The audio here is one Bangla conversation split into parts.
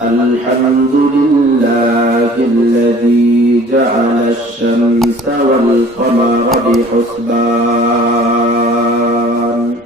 الحمد لله الذي جعل الشمس والقمر بحسبان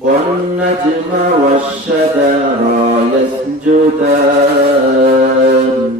والنجم والشجر يسجدان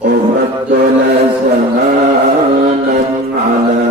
وفضل زمانا على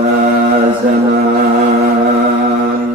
زمان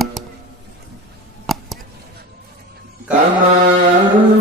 كما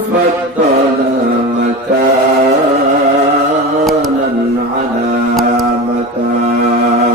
فضل مكانا على مكان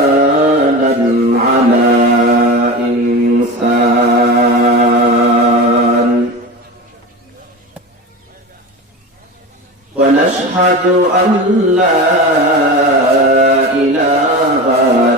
وإنسانا على إنسان ونشهد أن لا إله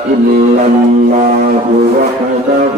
إلا الله وحده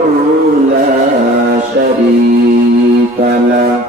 لا شريك له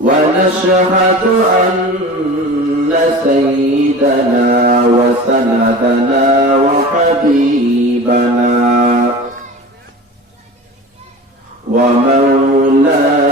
ونشهد أن سيدنا وسندنا وحبيبنا ومولانا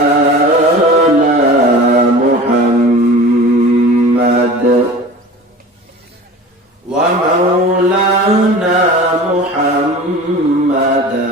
محمدا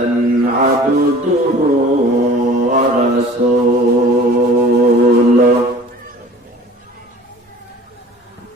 عبده ورسوله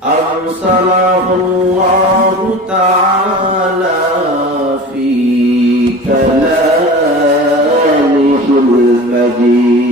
أرسله الله تعالى في كلامه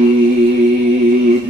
المجيد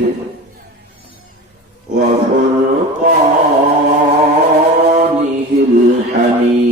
وفرقانه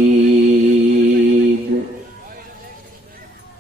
الحميد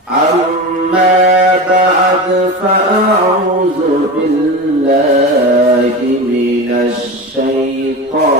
أما بعد فأعوذ بالله من الشيطان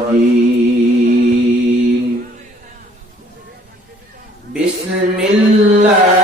الرجيم بسم الله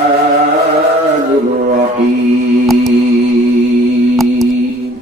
الرحمن الرحيم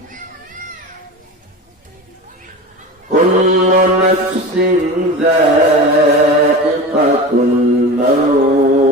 كل نفس ذائقة الموت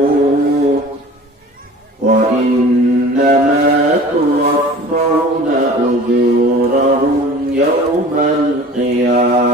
وإنما توفون أجورهم يوم القيامة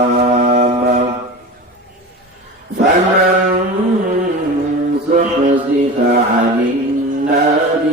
فمن زحزح عن النار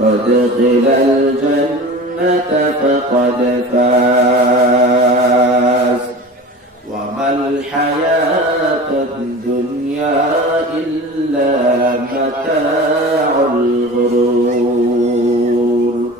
أدخل الجنة فقد فاز وما الحياة الدنيا إلا متاع الغرور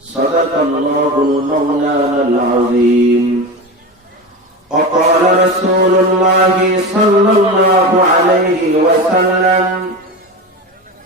صدق الله المولانا العظيم وقال رسول الله صلى الله عليه وسلم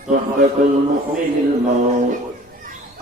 صحبة المؤمن الموت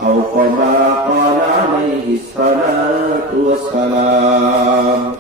أو كما قال عليه الصلاة والسلام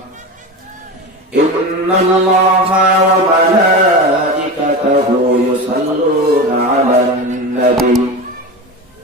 إن الله وملائكته يصلون على النبي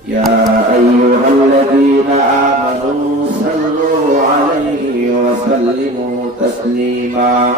يا أيها الذين آمنوا صلوا عليه وسلموا تسليما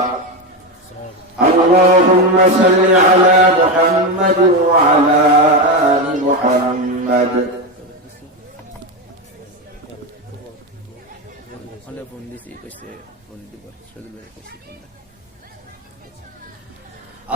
اللهم صل على محمد وعلى آل محمد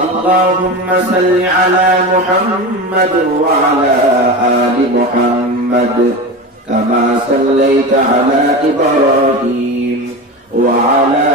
اللهم صل على محمد وعلى آل محمد كما صليت على إبراهيم وعلى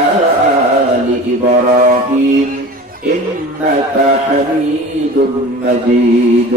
آل إبراهيم إنك حميد مجيد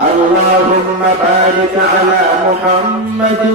اللهم بارك على محمد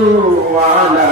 وعلى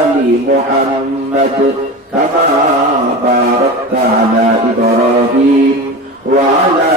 آل محمد كما باركت على إبراهيم وعلى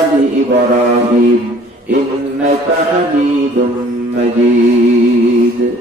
آل إبراهيم إنك حميد مجيد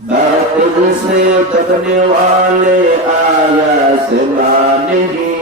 باطل से दबने वाले आया से नहीं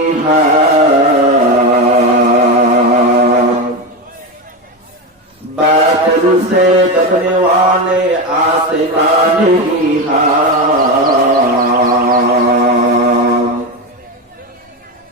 बादल से दबने वाले आसमान ही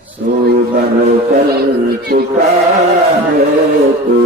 सो बर कर चुका है तो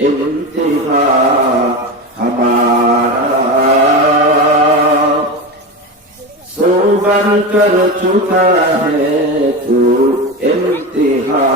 इंतहा हमारा सो बर कर चुका है तो इंतहा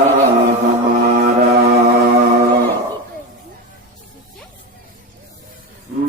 हमारा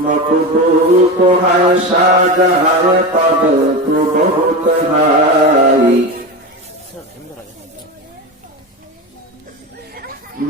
मकबूल तो है शाहजहां कबल तो बहुत हाई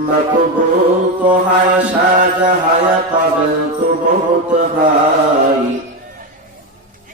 मकबूल तो है शाहजहां कबल तो बहुत हाई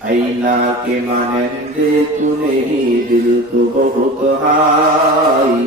आईना के मानंदे तूने ही दिल तो बहुत हाई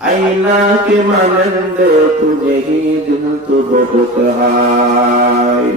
आईना के मानंदे तुझे ही दिल तो बहुत हाय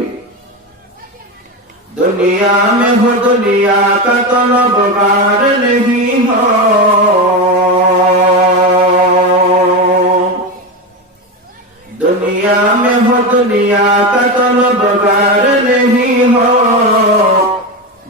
दुनिया में हो दुनिया का तलबगार नहीं हो दुनिया में हो दुनिया का तलबगार नहीं हो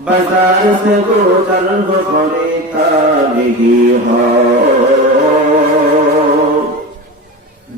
बाजार से गुजर हो खरीदा नहीं हो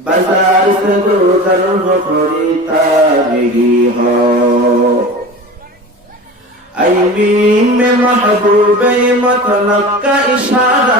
बाजार से गुजर हो खरीदा नहीं हो आईमीन में महबूबे मतलब का इशारा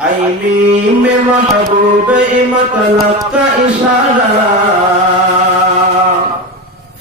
आईमीन में महबूबे मतलब का इशारा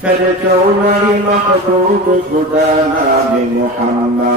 फिर क्यों नहीं महबूब खुदा नाम मुहम्मद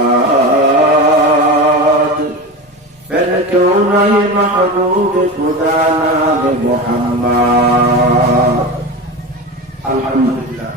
फिर क्यों नहीं महबूब खुदा नाम मुहम्मद अल्हम्दुलिल्लाह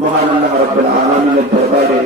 महान अल्लाह रब्बुल आलमीনের দরবারে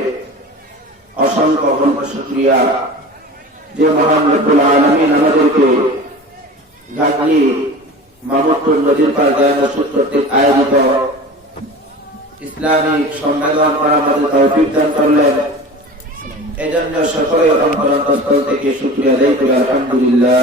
অসংখ্য অসংখ্য শুকরিয়া যে মহান রব্বুল আলামিন আমাদেরকে গাজী মাহমুদপুর নদীর পার জায়গা সূত্র থেকে আয়োজিত ইসলামিক সম্মেলন করার মধ্যে তৌফিক দান করলেন এজন্য সকলে অন্তরস্থল থেকে শুকরিয়া আদায় করি আলহামদুলিল্লাহ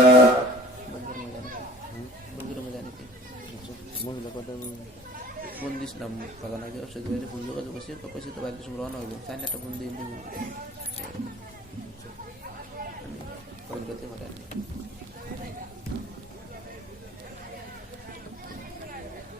ফোন দিছিলাম কখন আগে অবশ্যই ফোন যোগাযোগ করছি কইছি তো বাইরে সময় রওনা হইব চাই একটা ফোন দিয়ে আমি কল করতে পারি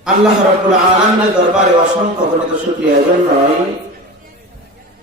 আল্লাহ রাব্বুল আলামিনের দরবারে অসংখ্য গণিত শুকরিয়া এজন্যই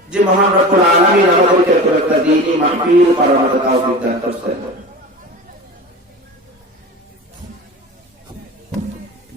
যে মহান রব্বুল আলামিন আমাদেরকে একটা দ্বীনি মাহফিল করার মতো তৌফিক দান করেছেন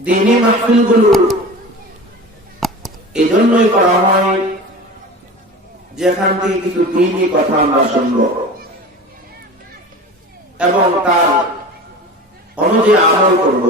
দ্বীনি মাহফিলগুলো এজন্যই করা হয় যেখান থেকে কিছু দ্বীনি কথা আমরা শুনব এবং তার অনুযায়ী আমল করব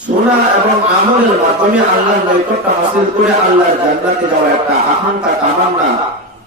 শোনা এবং আমলের মাধ্যমে আল্লাহর নৈকট্য হাসিল করে আল্লাহর জান্নাতে যাওয়ার একটা আকাঙ্ক্ষা তামান্না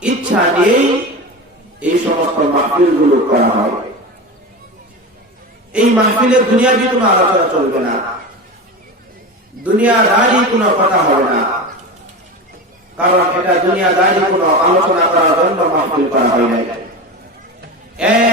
ইচ্ছা নিয়েই এই সমস্ত মাহফিলগুলো করা হয় এই মাহফিলে দুনিয়াবি কোনো আলোচনা চলবে না দুনিয়াদারি কোনো কথা হবে না কারণ এটা দুনিয়াদারি কোনো আলোচনা করার জন্য মাহফিল করা হয় নাই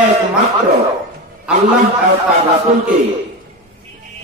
একমাত্র আল্লাহ আর তার রাসূলকে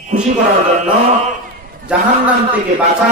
খুশি করার জন্য জাহান্নাম থেকে বাঁচা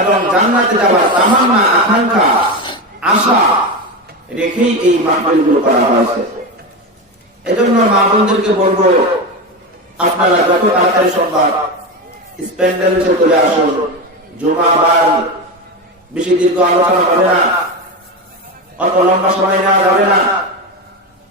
এবং জান্নাতে যাওয়ার তামান্না আকাঙ্ক্ষা আশা রেখেই এই মাহফিলগুলো করা হয়েছে এজন্য মা বোনদেরকে বলবো আপনারা যত তাড়াতাড়ি সম্ভব স্প্যান্ডেলে চলে আসুন জুমাবার বেশি দীর্ঘ আলোচনা হবে না অত লম্বা সময় নেওয়া যাবে না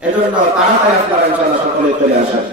এজন্য তাড়াতাড়ি আপনারা ইনশাআল্লাহ সকলে চলে আসেন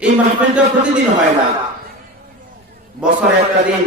এই মাহফিলটা প্রতিদিন হয় না বছরে একটা দিন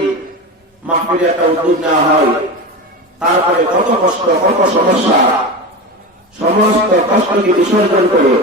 মাহফিলে একটা উদ্যোগ নেওয়া হয় তারপরে কত কষ্ট কত সমস্যা সমস্ত কষ্টকে বিসর্জন করে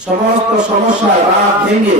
সমস্ত সমস্যার রাত ভেঙে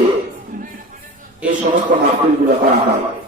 এই সমস্ত মাহফিলগুলো করা হয়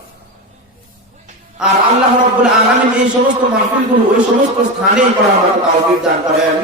আর আল্লাহ রাব্বুল আলামিন এই সমস্ত মাহফিলগুলো ওই সমস্ত স্থানেই করার মতো তৌফিক দান করেন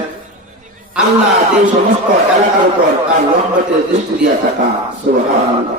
আল্লাহ এই সমস্ত এলাকার উপর তার রহমতের দৃষ্টি দিয়া থাকা। সুবহানাল্লাহ।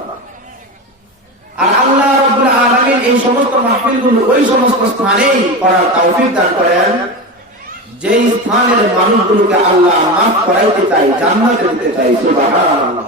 আর আল্লাহ রাব্বুল আলামিন এই সমস্ত মাহফিলগুলো ওই সমস্ত স্থানেই করার তৌফিক দান করেন যেই স্থানের মানুষগুলোকে আল্লাহ মাফ করাইতে চাই, জান্নাতে দিতে চাই। সুবহানাল্লাহ।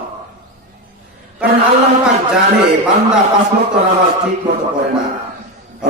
কারণ আল্লাহ পাক জানে বান্দা 5 ওয়াক্ত নামাজ ঠিকমতো পড়ে না,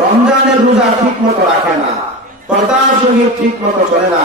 রমজানের রোজা ঠিকমতো রাখে না, পর্দার সহিত ঠিকমতো চলে না।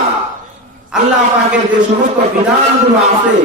আল্লাহ পাকের যে সমস্ত বিধানগুলো আছে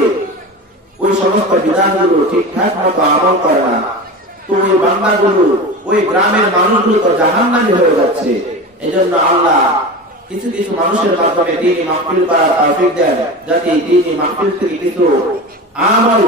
ওই সমস্ত বিধানগুলো ঠিকঠাক মতো আমল করে না, তো ওই বান্দাগুলো, ওই গ্রামের মানুষগুলো তো জাহান্নামী হয়ে যাচ্ছে। এই জন্য আল্লাহ কিছু কিছু মানুষের মাধ্যমে দ্বীনি মাহফিল করার তৌফিক দেন, যাতে দ্বীনি মাহফিল থেকে কিছু আমল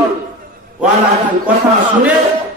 ওয়ালা কিছু কথা শুনে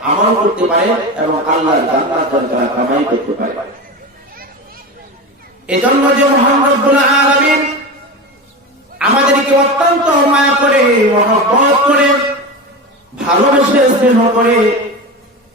আমল করতে পারে এবং আল্লাহর জান্নাত যারা কামাই করতে পারে। এজন্য যে মহান রব্বুল আলামিন আমাদেরকে অত্যন্ত মায়া করে, মহব্বত করে, ভালোবেসে, স্নেহ করে,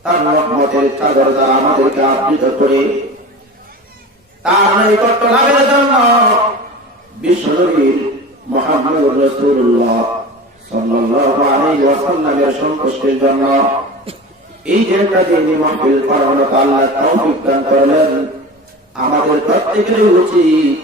তার রহমতের চাদর দ্বারা আমাদেরকে আবৃত করে তার নৈকট্য লাভের জন্য বিশ্বনবীর মুহাম্মদুর রাসূলুল্লাহ সাল্লাল্লাহু আলাইহি ওয়াসাল্লামের সন্তুষ্টির জন্য এই যে একটা দ্বীনি মাহফিল করানো আল্লাহ তৌফিক দান করলেন। আমাদের প্রত্যেকেরই উচিত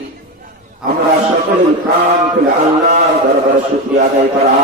আমরা সকলেই প্রাণ খুলে আল্লাহর দরবারে শুকরিয়া আদায় করা।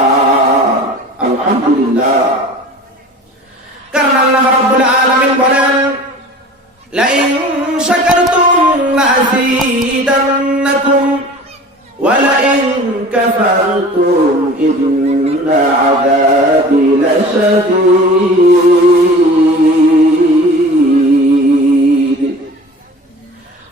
আলহামদুলিল্লাহ। কারণ আল্লাহ রাব্বুল আলামিন বলেন, লাইন শাকারতুম লাযীদান্নাকুম ওয়া লাইন কাফারতুম ইন্না আযাবি লাশাদীদ।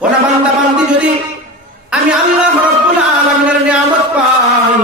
ওরা বান্দা বান্দি যদি আমি আল্লাহ রাব্বুল আলামিনের নিয়ামত পাই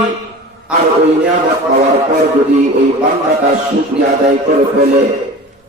আর ওই নিয়ামত পাওয়ার পর যদি ওই বান্দাটা শুকরিয়া আদায় করে ফেলে,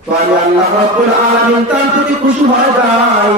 তো আমি আল্লাহ রাব্বুল আলামিন তার প্রতি খুশি হয়ে যাই,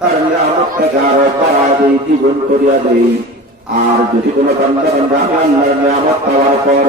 তার নিয়ামতটাকে আরো বাড়ায় দেই, দ্বিগুণ করিয়া দেই। আর যদি কোনো বান্দা আমি আল্লাহর নিয়ামত পাওয়ার পর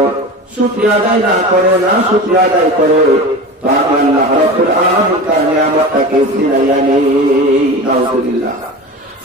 শুকরিয়া আদায় না করে, না শুকরিয়া আদায় করে, তো আমি আল্লাহ রাব্বুল আলামিন তার নিয়ামতটাকে ছিনাইয়া নেই। নাউযুবিল্লাহ।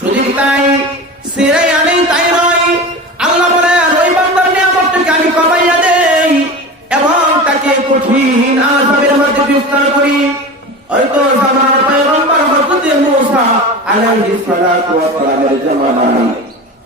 শুধু তাই ছিনাই আনি তাই নয়, আল্লাহ বলেন ওই বান্দার নিয়ামতটাকে আমি কমাইয়া দেই এবং তাকে কঠিন আযাবের মধ্যে বিস্তার করি। হয়তো জামানার পয়গম্বর হযরত মূসা আলাইহিস সালাতু ওয়াস সালামের জামানায়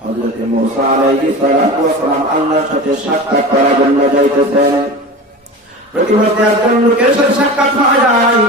হযরত মূসা আলাইহিস সালাতু ওয়াস সালাম আল্লাহর সাথে সাক্ষাৎ করার জন্য যাইতেছেন। প্রতিমধ্যে একজন লোকের সাথে সাক্ষাৎ হয়ে যায়।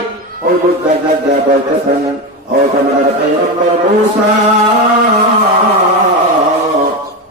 ওই লোক দাঁড়িয়ে বলতেছেন, ও জামানার পয়গম্বর মূসা,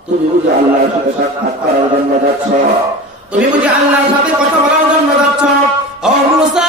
তুমি বুঝি আল্লাহর সাথে সাক্ষাৎ করার জন্য যাচ্ছ, তুমি বুঝি আল্লাহর সাথে কথা বলার জন্য যাচ্ছ? ও মূসা,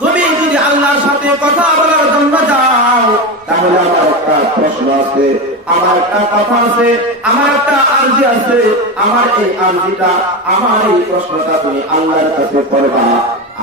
তুমি যদি আল্লাহর সাথে কথা বলার জন্য যাও, তাহলে আমার একটা প্রশ্ন আছে, আমার একটা কথা আছে, আমার একটা আরজি আছে। আমার এই আরজিটা, আমার এই প্রশ্নটা তুমি আল্লাহর কাছে করবা,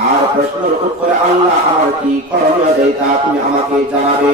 আর প্রশ্নের উত্তরে আল্লাহ আমার কি করণীয় দেয় তা তুমি আমাকে জানাবে।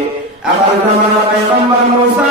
আবার জামানার পয়গম্বর মূসা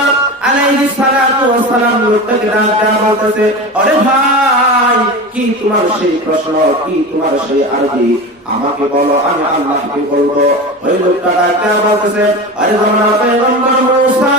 আলাইহিস সালাতু ওয়াস সালাম লোকটাকে ডাক দেয়া বলতেছে, আরে ভাই, কি তোমার সেই প্রশ্ন, কি তোমার সেই আরজি, আমাকে বলো, আমি আল্লাহকে বলবো। ওই লোকটা ডাক দেয়া বলতেছে, আরে জামানার পয়গম্বর মূসা,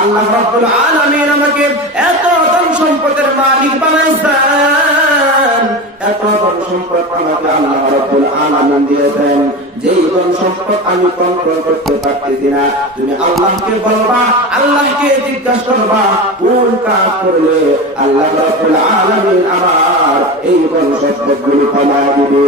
আল্লাহ রাব্বুল আলামিন আমাকে এত ধন সম্পদের মালিক বানাইছেন, এত ধন সম্পদ আমাকে আল্লাহ রাব্বুল আলামিন দিয়েছেন, যেই ধন সম্পদ আমি কন্ট্রোল করতে পারতেছি না। তুমি আল্লাহকে বলবা, আল্লাহকে জিজ্ঞাসা করবা, কোন কাজ করলে আল্লাহ রাব্বুল আলামিন আমার এই ধন সম্পদগুলো ক্ষমা দিবে।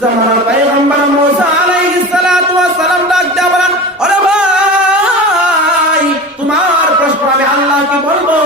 জামানার পয়গম্বর মূসা আলাইহিস সালাতু ওয়াস সালাম ডাক দেয়া বলেন, আরে ভাই, তোমার প্রশ্ন আমি আল্লাহকে বলবো,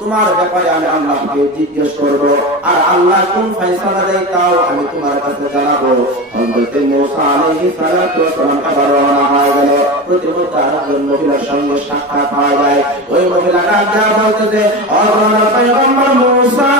তোমার ব্যাপারে আমি আল্লাহকে জিজ্ঞেস করবো, আর আল্লাহ কোন ফয়সালা দেয় তাও আমি তোমার কাছে জানাবো। হযরত মূসা আলাইহিস সালাতু ওয়াস সালাম আবার রওনা হয়ে গেল। প্রতিমধ্যে আরেকজন মহিলার সঙ্গে সাক্ষাৎ হয়ে যায়। ওই মহিলা ডাক দেয়া বলতেছে, ও আমার পয়গম্বর মূসা,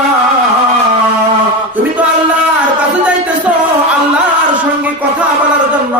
তুমি তো আল্লাহর কাছে যাইতেছো আল্লাহর সঙ্গে কথা বলার জন্য,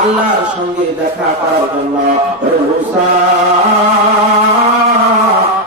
আল্লাহর সঙ্গে দেখা করার জন্য। মূসা,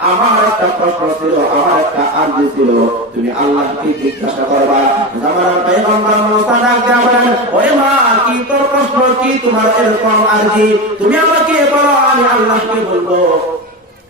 আমার একটা একটা প্রশ্ন ছিল, আমার একটা আরজি ছিল, তুমি আল্লাহকে জিজ্ঞাসা করবা। জামানার পয়গম্বর মুসা ডাক দিয়া বলেন, ওরে মা, কি তোর প্রশ্ন, কি তোমার এরকম আরজি, তুমি আমাকে বলো, আমি আল্লাহকে বলবো।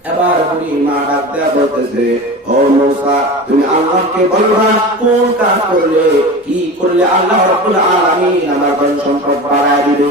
এবার বুড়ি মা ডাক দিয়া বলতেছে, ও মুসা, তুমি আল্লাহকে বলবা কোন কাজ করলে, কি করলে আল্লাহ রাব্বুল আলামিন আমার ধন সম্পদ বাড়ায় দিবে।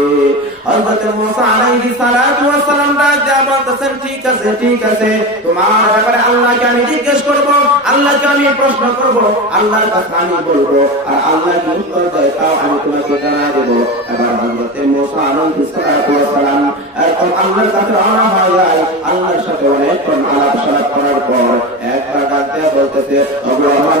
হযরত মুসা আলাইহিস সালাতু ওয়াস সালাম ডাক দিয়া বলতেছেন, ঠিক আছে, ঠিক আছে, তোমার ব্যাপারে আল্লাহকে আমি জিজ্ঞেস করব, আল্লাহকে আমি প্রশ্ন করব, আল্লাহর কাছে আমি বলবো, আর আল্লাহ কি উত্তর দেয় তাও আমি তোমাকে জানাই দেব। এবার হযরত মুসা আলাইহিস সালাতু ওয়াস সালাম এখন আল্লাহর কাছে রওনা হয়ে যায়। আল্লাহর সাথে অনেকক্ষণ আলাপ সালাপ করার পর একবার ডাক দিয়া বলতেছে, ওগো আমার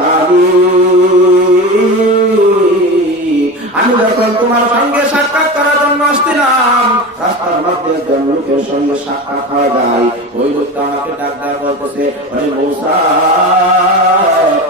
মালিক, আমি যখন তোমার সঙ্গে সাক্ষাৎ করার জন্য আসছিলাম, রাস্তার মধ্যে একজন লোকের সঙ্গে সাক্ষাৎ হয়ে যায়। ওই লোকটা আমাকে ডাক দেয়া বলতেছে, ওরে মুসা,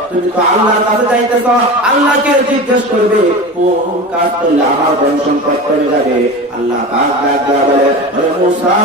তুমি তো আল্লাহর কাছে যাইতেছ, আল্লাহকে জিজ্ঞেস করবে কোন কাজ করলে আমার ধন সম্পদ করে যাবে। আল্লাহ পাক ডাক দেয়া বলে, ওরে মুসা,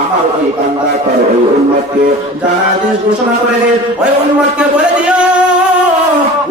আমার ওই বান্দা কর, ওই উম্মতকে জানাদেশ ঘোষণা করে দে, ওই উম্মতকে বলে দিও,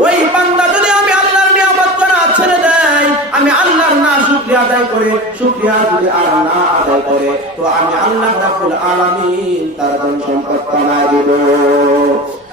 ওই বান্দা যদি আমি আল্লাহর নিয়ামত করা ছেড়ে দেয়, আমি আল্লাহর না শুকরিয়া আদায় করে, শুকরিয়া যদি আর না আদায় করে, তো আমি আল্লাহ রাব্বুল আলামিন তার ধন সম্পদ কমায় দেব।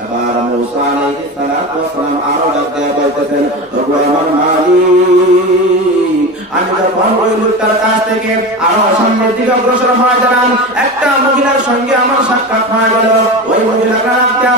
এবার মুসা আলাইহিস সালাতু ওয়াস সালাম আরো ডাক দিয়ে বলতেছেন, ওগো আমার মালিক, আমি যখন ওই লোকটার কাছ থেকে আরো সামনের দিকে অগ্রসর হয়ে গেলাম, একটা মহিলার সঙ্গে আমার সাক্ষাৎ হয়ে গেল। ওই মহিলাটা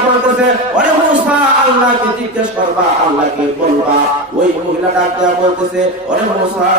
বলতেছে, ওরে মুসা, আল্লাহকে জিজ্ঞেস করবা, আল্লাহকে বলবা। ওই মহিলাটা বলতেছে, ওরে মুসা,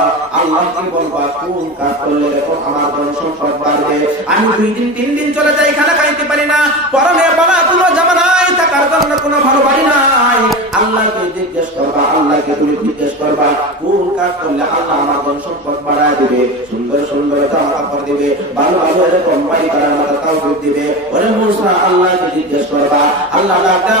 আল্লাহকে বলবা কোন কাজ করলে এখন আমার ধন সম্পদ বাড়বে। আমি 2 দিন 3 দিন চলে যাই, খানা খাইতে পারি না, পরনে বালা কোনো জামা নাই, থাকার জন্য কোনো ভালো বাড়ি নাই। আল্লাহকে জিজ্ঞেস করবা, আল্লাহকে তুমি জিজ্ঞেস করবা কোন কাজ করলে আল্লাহ আমার ধন সম্পদ বাড়ায় দিবে, সুন্দর সুন্দর জামা কাপড় দিবে, ভালো ভালো এরকম বাড়ি করার মতো তাওফিক দিবে। ওরে মুসা, আল্লাহকে জিজ্ঞেস করবা। আল্লাহ ডাক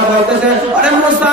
বলতেছে, ওরে মুসা,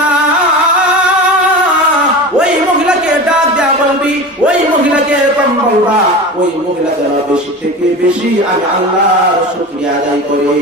ওই মহিলাকে ডাক দেয়া বলবি, ওই মহিলাকে এরকম বলবা, ওই মহিলা যেন বেশি থেকে বেশি আমি আল্লাহর শুকরিয়া আদায় করি।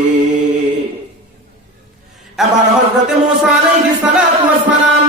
এবার হযরত মুসা আলাইহিস সালাতু ওয়াস সালাম,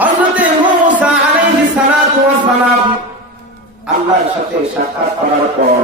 হযরত মুসা আলাইহিস সালাতু ওয়াস সালাম আল্লাহর সাথে সাক্ষাৎ করার পর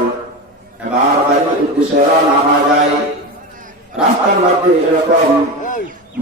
এবার বাড়ির উদ্দেশ্যে রওনা হয়ে যায়। রাস্তার মধ্যে এরকম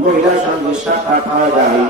মহিলার সঙ্গে সাক্ষাৎ হয়ে যায়।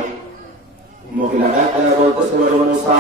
মহিলা ডাক্তার বলতেছে, ওরে মুসা,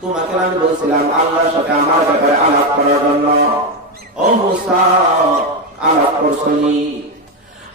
তোমাকে আমি বলছিলাম আল্লাহর সাথে আমার ব্যাপারে আলাপ করার জন্য, ও মুসা, আলাপ করছনি?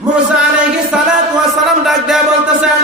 মুসা আলাইহিস সালাতু ওয়াস সালাম ডাক দেয়া বলতেছেন,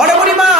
ওরে বুড়িমা,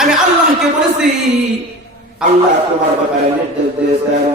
আমি আল্লাহকে বলেছি, আল্লাহ তোমার ব্যাপারে নির্দেশ দিয়েছেন,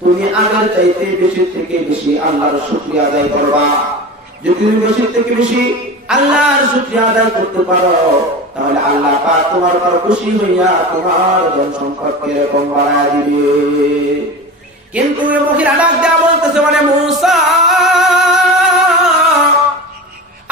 তুমি আগের চাইতে বেশি থেকে বেশি আল্লাহর শুকরিয়া আদায় করবা। যদি তুমি বেশি থেকে বেশি আল্লাহর শুকরিয়া আদায় করতে পারো, তাহলে আল্লাহ পাক তোমার উপর খুশি হইয়া তোমার ধন সম্পদকে এরকম বাড়ায় দিবে। কিন্তু এই মহিলা ডাক দেয়া বলতেছে, মানে মুসা,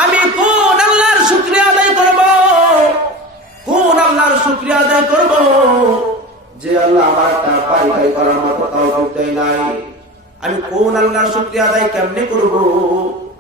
আমি কোন আল্লাহর শুকরিয়া আদায় করব, কোন আল্লাহর শুকরিয়া আদায় করব যে আল্লাহ আমার একটা বাড়ি করার মতো তাওফিক দেয় নাই? আমি কোন আল্লাহর শুকরিয়া আদায় কেমনে করব?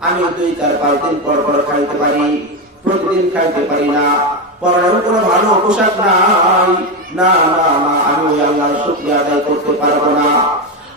আমি 2-4-5 দিন পর পর খাইতে পারি, প্রতিদিন খাইতে পারি না, পরনের কোনো ভালো পোশাক নাই, না না না, আমি ওই আল্লাহর শুকরিয়া আদায় করতে পারবো না।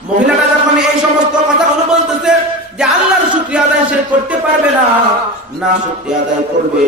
মহিলাটা যখন এই সমস্ত কথাগুলো বলতেছে যে আল্লাহর শুকরিয়া আদায় সে করতে পারবে না, না শুকরিয়া আদায় করবে,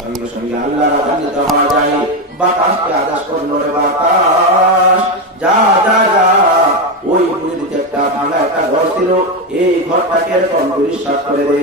সঙ্গে সঙ্গে আল্লাহর আদেশ হওয়া যায়। বাতাসকে আদেশ করলো, রে বাতাস, যা যা যা, ওই বুড়িতে একটা ভাঙা একটা ঘর ছিল, এই ঘরটাকে এরকম পরিষ্কার করে দে।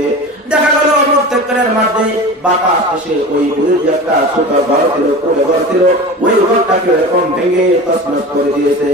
দেখা গেল প্রত্যেকের মধ্যে বাতাস এসে ওই বুড়ির যে একটা ছোট ঘর ছিল, পুরো ঘর ছিল, ওই ঘরটাকে এরকম ভেঙে তছনছ করে দিয়েছে।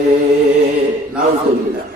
নাউজুবিল্লাহ।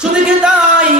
শুধু কি তাই,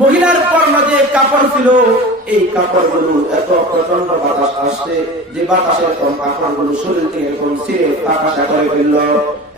মহিলার পরনে যে কাপড় ছিল, এই কাপড়গুলো এত প্রচন্ড বাতাস আসছে যে বাতাসের কম কাপড়গুলো শরীর থেকে এরকম ছিঁড়ে ফাঁকা করে ফেলল।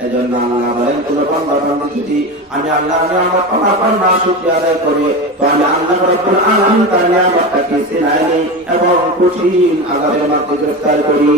এজন্য আল্লাহ বলেন, কোন বান্দা বান্দী যদি আমি আল্লাহর নিয়ামত আমার না শুকরিয়া আদায় করে, তো আমি আল্লাহ রাব্বুল আলামিন তার নিয়ামতটাকে ছিনাই নিই এবং কঠিন আযাবের মধ্যে গ্রেফতার করি।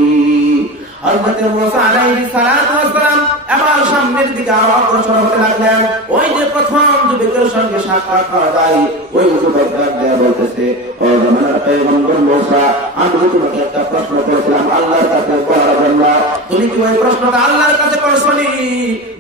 হযরত মুসা আলাইহিস সালাতু ওয়াস সালাম এবার সামনের দিকে অগ্রসর হতে লাগলেন। ওই যে প্রথম যুবকের সঙ্গে সাক্ষাৎ করা যায়, ওই যুবক ডাক বলতেছে, ও জামানার পয়গম্বর মুসা, আমি তোমাকে একটা প্রশ্ন করেছিলাম আল্লাহর কাছে করার জন্য, তুমি কি ওই প্রশ্নটা আল্লাহর কাছে করছনি?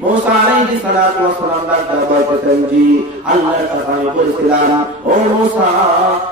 মুসা আলাইহিস সালাতু ওয়াস সালাম ডাক বলতেছেন, জি আল্লাহর কাছে আমি বলেছিলাম। ও মুসা,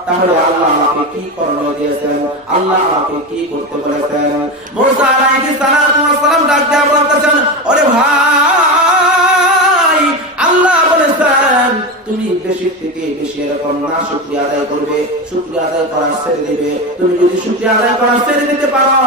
তাহলে আল্লাহ আমাকে কি করণীয় দিয়েছেন, আল্লাহ আমাকে কি করতে বলেছেন? মুসা আলাইহিস সালাতু ওয়াস সালাম ডাক বলতেছেন, ওরে ভাই, আল্লাহ বলেছেন তুমি বেশি থেকে বেশি এরকম না শুকরিয়া আদায় করবে, শুকরিয়া আদায় করা ছেড়ে দিবে। তুমি যদি শুকরিয়া আদায় করা ছেড়ে দিতে পারো,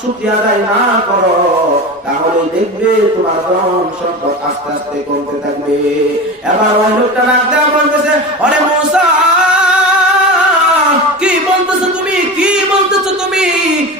শুকরিয়া আদায় না করো, তাহলে দেখবে তোমার ধন সম্পদ আস্তে আস্তে কমতে থাকবে। এবার ওই লোকটা ডাক দেওয়া বলতেছে, আরে মুসা, কি বলতেছো তুমি, কি বলতেছো তুমি?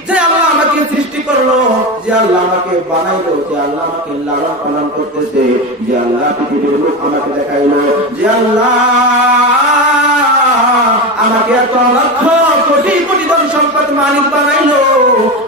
যে আল্লাহ আমাকে সৃষ্টি করলো, যে আল্লাহ আমাকে বানাইলো, যে আল্লাহ আমাকে লালন পালন করতেছে, যে আল্লাহ পৃথিবীর লোক আমাকে দেখাইলো, যে আল্লাহ আমাকে এত লক্ষ কোটি কোটি ধন সম্পদ মালিক বানাইলো,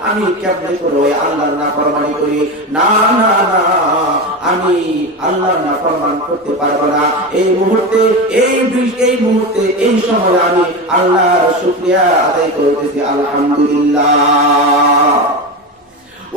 আমি কেমনে করে ওই আল্লাহর নাফরমানি করি? না না না, আমি আল্লাহর নাফরমান করতে পারবো না। এই মুহূর্তে এই সময় আমি আল্লাহর শুকরিয়া আদায় করতেছি, আলহামদুলিল্লাহ।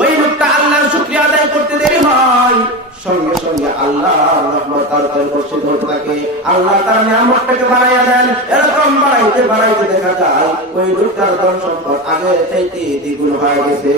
ওই লোকটা আল্লাহর শুকরিয়া আদায় করতে দেরি হয়, সঙ্গে সঙ্গে আল্লাহর রহমত তার উপর বর্ষিত হতে থাকে। আল্লাহ তার নিয়ামতটাকে বাড়াইয়া দেন। এরকম বাড়াইতে বাড়াইতে দেখা যায় ওই লোকটার ধন সম্পদ আগের চাইতে দ্বিগুণ হয়ে গেছে।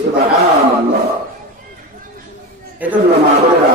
সুবহানাল্লাহ। এজন্য মা বোনেরা,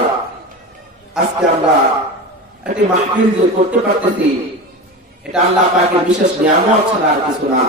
আজকে আমরা একটি মাহফিল যে করতে পারতেছি, এটা আল্লাহ পাকের বিশেষ নিয়ামত ছাড়া আর কিছু না।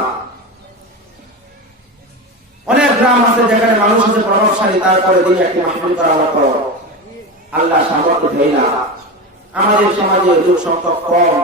অনেক গ্রাম আছে যেখানে মানুষ আছে প্রভাবশালী, তারপরে দিনে একটি মাহফিল করার মতো আল্লাহ সামর্থ্য দেয় না। আমাদের সমাজে লোক সংখ্যা কম,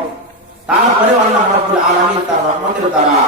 তারপরেও আল্লাহ রাব্বুল আলামিন তার রহমতের দ্বারা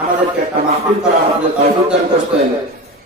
আমাদেরকে একটা মাহফিল করার মতো তৌফিক দান করতেন।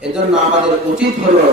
এজন্য আমাদের উচিত হলো,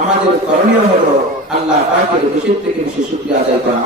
আমাদের করণীয় হলো আল্লাহ পাকের বেশি থেকে বেশি শুকরিয়া আদায় করা।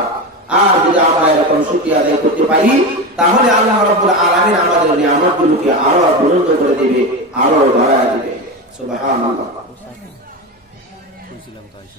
আর যদি আমরা এরকম শুকরিয়া আদায় করতে পারি, তাহলে আল্লাহ রাব্বুল আলামিন আমাদের নিয়ামতগুলোকে আরো বুলন্দ করে দিবে, আরো বাড়ায় দিবে। সুবহানাল্লাহ।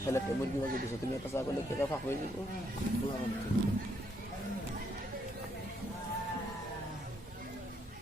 তাহলে মুরগি মাঝে দিছো, তুমি একটা চা করলে কেটে ফাঁক হয়ে যাব।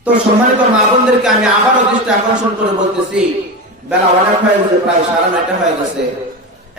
তো সম্মানিত মা বোনদেরকে আমি আবারও দৃষ্টি আকর্ষণ করে বলতেছি, বেলা অনেক হয়ে গেছে, প্রায় 9:30 হয়ে গেছে।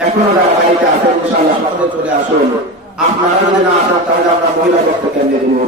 এখনো যারা বাড়িতে আছেন ইনশাআল্লাহ সকলে চলে আসুন। আপনারা যদি না আসেন তাহলে আমরা মহিলা পক্ষ কেন্দ্রে দিব।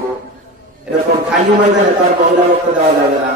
এরকম খালি ময়দানে তার মহিলা পক্ষ দেওয়া যাবে না।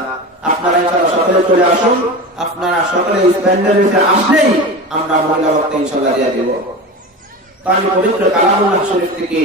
আপনারা ইনশাআল্লাহ সকলে চলে আসুন। আপনারা সকলে স্ট্যান্ডের নিচে আসলেই আমরা মহিলা পক্ষ ইনশাআল্লাহ দিয়ে দেব। তো আমি পবিত্র কালামুল্লাহ শরীফ থেকে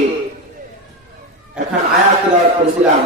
এখন আয়াত তিলাওয়াত করেছিলাম।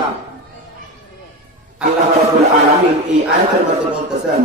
আল্লাহ রাব্বুল আলামিন এই আয়াতের মধ্যে বলতেছেন,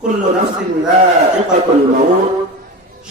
কুল্লু নাফসিন যায়িকাতুল মাউত,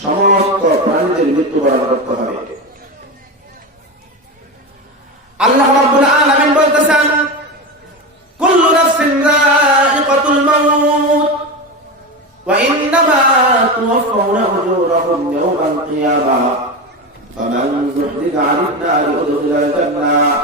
সমস্ত প্রাণীদের মৃত্যুবরণ করতে হবে। আল্লাহ রাব্বুল আলামিন বলতেছেন, কুল্লু নাফসিন যায়িকাতুল মাউত ওয়া ইন্নামা তুওয়াফাউনা উজুরাহুম ইয়াওমাল কিয়ামাহ ফামান যুহদিকা 'আনিন নারি উদখিলাল জান্নাহ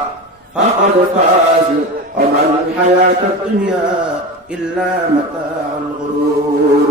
ফাকাদ ফাজ ওয়া মাল হায়াতুদ দুনিয়া ইল্লা মাতাউল গুরুর।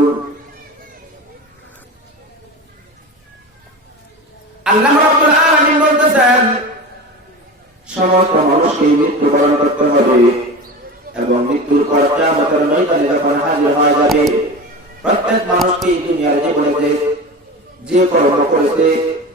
আল্লাহ রাব্বুল আলামিন বলতেছেন, সমস্ত মানুষকে মৃত্যুবরণ করতে হবে এবং মৃত্যুর পর কিয়ামতের ময়দানে যখন হাজির হয়ে যাবে, প্রত্যেক মানুষকে দুনিয়ার জীবনে যে কর্ম করেছে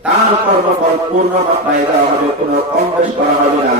তার কর্মফল পূর্ণ মাত্রায় দেওয়া হবে, কোনো কম বেশ করা হবে না।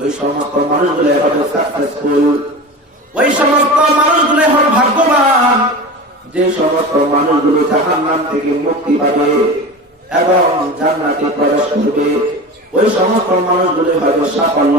ওই সমস্ত মানুষগুলো হবে সাকসেসফুল, ওই সমস্ত মানুষগুলো হবে ভাগ্যবান, যে সমস্ত মানুষগুলো জাহান্নাম থেকে মুক্তি পাবে এবং জান্নাতে প্রবেশ করবে, ওই সমস্ত মানুষগুলো হবে সাফল্য।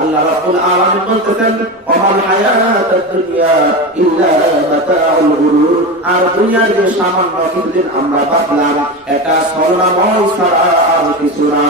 আল্লাহ রাব্বুল আলামিন বলতেছেন, ওয়ামাল হায়াতুদ দুনিয়া ইল্লা মাতাউল গুরুর। আর দুনিয়ার যে সামান্য কিছুদিন আমরা বাঁচলাম, এটা ছলনাময় ছাড়া আর কিছু না।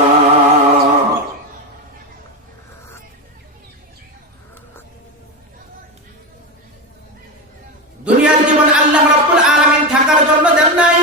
দুনিয়ার জীবন আল্লাহ রাব্বুল আলামিন থাকার জন্য দেন নাই।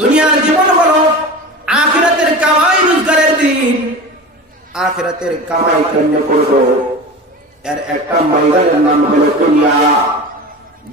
দুনিয়ার জীবন হলো আখিরাতের কামাই রোজগারের দিন। আখিরাতের কামাই কেমনে করব, এর একটা ময়দানের নাম হলো দুনিয়া।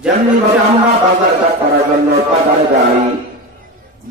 যেমনি ভাবে আমরা বাজার ঘাট করার জন্য বাজারে যাই,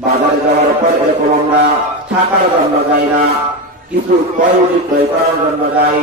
বাজারে যাওয়ার পর এরকম আমরা থাকার জন্য যাই না, কিছু ক্রয় বিক্রয় করার জন্য যাই।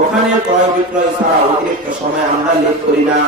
ওখানে ক্রয় বিক্রয় ছাড়া অতিরিক্ত সময় আমরা লেট করি না,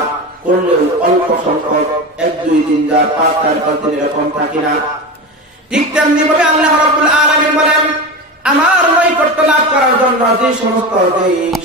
করলেও অল্প সংখ্যক 1-2 দিন যা 5-4 দিন এরকম থাকি না। ঠিক তেমনি ভাবে আল্লাহ রাব্বুল আলামিন বলেন, আমার নৈকট্য লাভ করার জন্য যে সমস্ত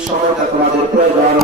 সময়টা তোমাদের প্রয়োজন,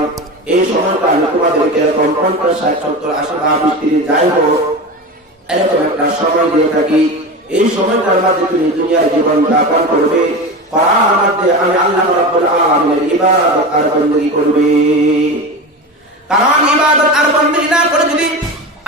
এই সময়টা আমি তোমাদেরকে এরকম 50, 60, 70, 80 বা 20 যাই হোক এরকম একটা সময় দিয়ে থাকি। এই সময়টার মধ্যে তুমি দুনিয়ার জীবন যাপন করবে, করার মধ্যে আমি আল্লাহ রাব্বুল আলামিনের ইবাদত আর বندگی করবে। কারণ ইবাদত আর বندگی না করে যদি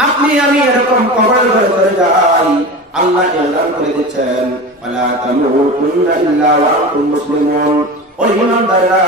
আপনি আমি এরকম কবরের ঘরে চলে যাই, আল্লাহ এলান করে দিচ্ছেন, ওয়ালা তামুতুন্না ইল্লা ওয়া আনতুম মুসলিমুন। ও ঈমানদাররা,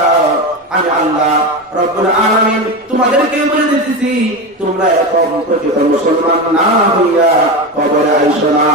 আমি আল্লাহ রাব্বুল আলামিন তোমাদেরকে বলে দিতেছি, তোমরা এরকম প্রকৃত মুসলমান না হইয়া কবরে আইসো না।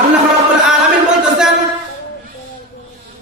আল্লাহ রাব্বুল আলামিন বলতেছেন,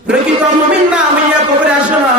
প্রকৃত মুমিন না হইয়া কবরে আসো না।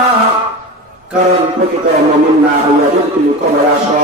কারণ প্রকৃত মুমিন না হইয়া যদি তুমি কবরে আসো,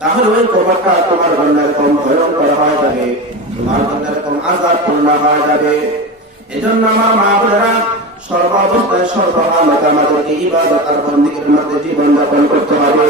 তাহলে ওই কবরটা তোমার জন্য এরকম ভয়ঙ্কর হয়ে যাবে, তোমার জন্য এরকম আযাবপূর্ণ হয়ে যাবে। এজন্য আমার মা বোনেরা, সর্বাবস্থায় সর্বহালতে আমাদেরকে ইবাদত আর বندگির মধ্যে জীবন যাপন করতে হবে।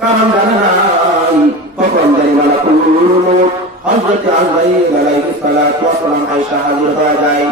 কারণ জানা নাই কখন জানি মালাকুল মউত হযরত আজরাইল আলাইহিস সালাতু ওয়াস সালাম আয়েশা হাজির হয়ে যায়।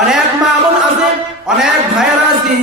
অনেক মা বোন আছে, অনেক ভাইয়েরা আছে,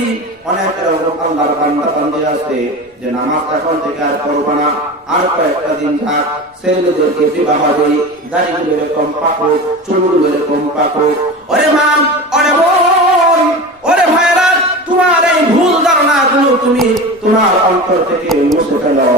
অনেক এরকম আল্লাহর বান্দা বান্দি আছে যে নামাজ এখন থেকে আর পড়বো না, আর কয়েকটা দিন থাক, ছেলেদেরকে বিবাহ দেই, দাড়িগুলো এরকম পাকুক, চুলগুলো এরকম পাকুক। ওরে মা, ওরে বোন, ওরে ভাইয়েরা, তোমার এই ভুল ধারণাগুলো তুমি তোমার অন্তর থেকে মুছে ফেলো।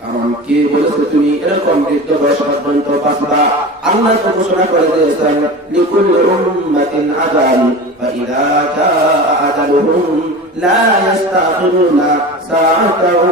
কারণ কে বলেছে তুমি এরকম বৃদ্ধ বয়স পর্যন্ত বাঁচবা? আল্লাহ তো ঘোষণা করে দিয়েছেন, লিকুল্লি উম্মাতিন আজাল ফাইযা জাআ আজালুহুম লা ইস্তাখিরুনা সাআতাও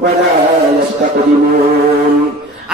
ওয়া লা ইস্তাকদিমুন।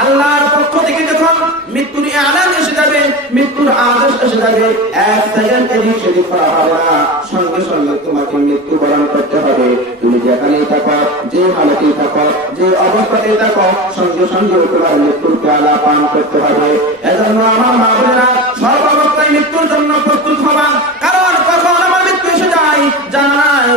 আল্লাহর পক্ষ থেকে যখন মৃত্যুর আলান এসে যাবে, মৃত্যুর আদেশ এসে যাবে, 1 সেকেন্ড এদিক সেদিক করা হবে না, সঙ্গে সঙ্গে তোমাকে মৃত্যুবরণ করতে হবে। তুমি যেখানেই থাকো, যে হালতেই থাকো, যে অবস্থাতেই থাকো, সঙ্গে সঙ্গে তোমার মৃত্যুর পেয়ালা পান করতে হবে। এজন্য আমার মা বোনেরা, সর্বাবস্থায় মৃত্যুর জন্য প্রস্তুত হবা। কারণ কখন আমার মৃত্যু এসে যায় জানা নাই,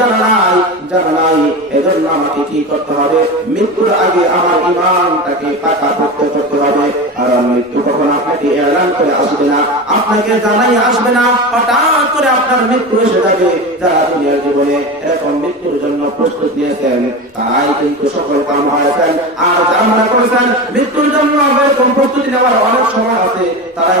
জানা নাই, জানা নাই। এজন্য আমাকে কি করতে হবে? মৃত্যুর আগে আমার ঈমানটাকে পাকা করতে হবে। কারণ মৃত্যু কখন আপনাকে এলান করে আসবে না, আপনাকে জানাই আসবে না, হঠাৎ করে আপনার মৃত্যু এসে যাবে। যারা দুনিয়ার জীবনে এরকম মৃত্যুর জন্য প্রস্তুত নিয়েছেন, তারাই কিন্তু সফল কাম হয়েছেন। আর যারা মনে করেছেন মৃত্যুর জন্য এরকম প্রস্তুতি নেওয়ার অনেক সময় আছে, তারাই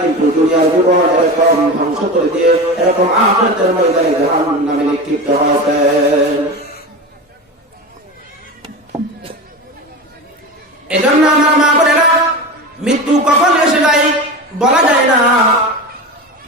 কিন্তু দুনিয়ার জীবন এরকম ধ্বংস করে দিয়ে এরকম আখিরাতের ময়দানে জাহান্নামে নিক্ষিপ্ত হয়েছেন। এজন্য আমার মা বোনেরা, মৃত্যু কখন এসে যায় বলা যায় না।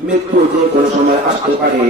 মৃত্যু যে কোনো সময় আসতে পারে।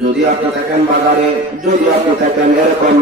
যদি আপনি থাকেন বাজারে, যদি আপনি থাকেন এরকম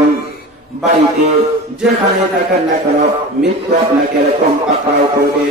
বাড়িতে, যেখানে থাকেন না কেন, মৃত্যু আপনাকে এরকম পাকড়াও করবে।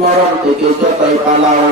মরণ থেকে যতই পালাও,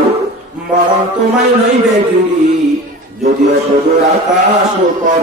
মরণ তোমায় লইবে গিরি। যদিও সুদূর আকাশ উপর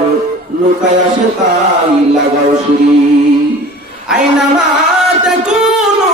লুকায় আসে, তাই লাগাও সিঁড়ি। আইনামা তাকুনু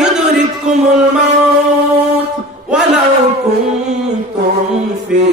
ইউদরিকুমুল মাউত ওয়ালাউ কুনতুম ফি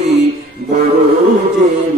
বুরুজিন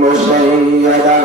মুশাইয়াদা।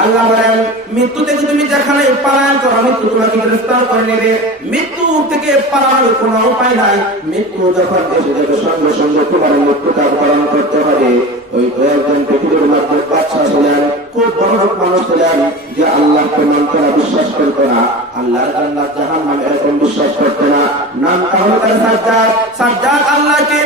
আল্লাহ বলেন, মৃত্যু থেকে তুমি যেখানে পালায়ন করো, মৃত্যু তোমাকে গ্রেফতার করে নেবে। মৃত্যু থেকে পালানোর কোনো উপায় নাই। মৃত্যু যখন এসে যাবে, সঙ্গে সঙ্গে তোমার মৃত্যুটা বরণ করতে হবে। ওই তো একজন পৃথিবীর মধ্যে বাদশা ছিলেন, খুব বড় মানুষ ছিলেন, যে আল্লাহকে মানতে না, বিশ্বাস করতো না, আল্লাহর জান্নাত জাহান্নাম এরকম বিশ্বাস করতো না। নামটা হলো তার সাজ্জাদ। সাজ্জাদ আল্লাহকে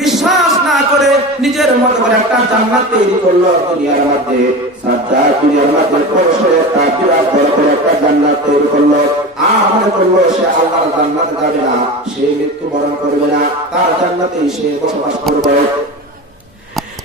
বিশ্বাস না করে নিজের মতো করে একটা জান্নাত তৈরি করলো দুনিয়ার মধ্যে। সাজ্জাদ দুনিয়ার মধ্যে পরশে একটা বিরাট বড় করে একটা জান্নাত তৈরি করলো। আর মনে করলো সে আল্লাহর জান্নাতে যাবে না, সে মৃত্যুবরণ করবে না, তার জান্নাতেই সে বসবাস করবে।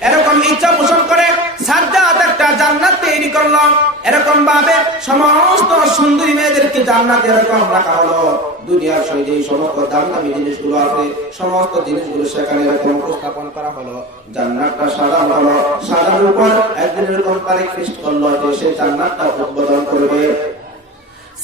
এরকম ইচ্ছা পোষণ করে সাজ্জাদ একটা জান্নাত তৈরি করলো। এরকম ভাবে সমস্ত সুন্দরী মেয়েদেরকে জান্নাতে এরকম রাখা হলো। দুনিয়ার সঙ্গে যে সমস্ত দামি জিনিসগুলো আছে সমস্ত জিনিসগুলো সেখানে এরকম উপস্থাপন করা হলো। জান্নাতটা সাজানো হলো, সাজানোর উপর একদিন এরকম তারিখ ফিক্সড করলো যে সে জান্নাতটা উদ্বোধন করবে।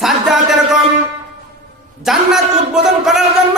সাজ্জাদ এরকম জান্নাত উদ্বোধন করার জন্য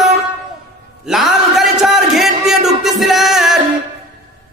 লাল গালিচার গেট দিয়ে ঢুকতেছিলেন,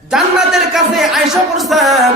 জান্নাতের কাছে আয়েশা করছেন।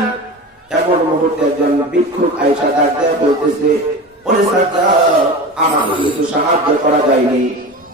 এমন মুহূর্তে একজন ভিক্ষুক আয়েশা ডাক দিয়ে বলতেছে, ওরে সাজ্জাদ, আমাকে কিছু সাহায্য করা যায়নি।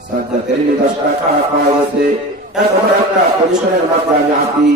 সাজ্জাদের মেজাজটা খারাপ হয়ে গেছে। এত বড় একটা পজিশনের মধ্যে আমি আছি,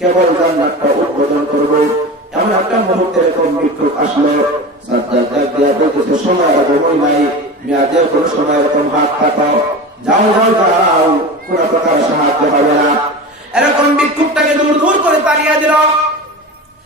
কেবল জান্নাতটা উদ্বোধন করবো, এমন একটা মুহূর্তে এরকম ভিক্ষুক আসলো। সাজ্জাদ ডাক দিয়ে বলতেছে, সময় সময় নাই, মেয়াদে কোনো সময় এরকম হাত পাঠাও, যাও যাও যাও, কোন প্রকার সাহায্য হবে না। এরকম ভিক্ষুকটাকে দূর দূর করে তাড়িয়ে দিল।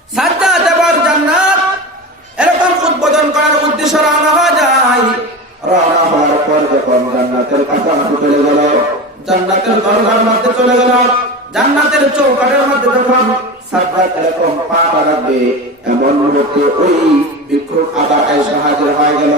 সাজ্জাদ এবার জান্নাত এরকম উদ্বোধন করার উদ্দেশ্যে রওনা হয়ে যায়। রওনা হওয়ার পর যখন জান্নাতের কাছাকাছি চলে গেল, জান্নাতের দরজার মধ্যে চলে গেল, জান্নাতের চৌকাঠের মধ্যে যখন সাজ্জাদ এরকম পা বাড়াবে, এমন মুহূর্তে ওই ভিক্ষুক আবার আয়েশা হাজির হয়ে গেল।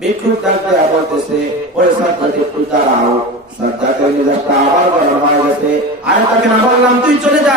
ভিক্ষুক ডাক দেয়া বলতেছে, ওরে সাজ্জাদ একটু দাঁড়াও। সাজ্জাদের মেজাজটা আবার গরম হয়ে গেছে। আরে তাকে না বললাম তুই চলে যা,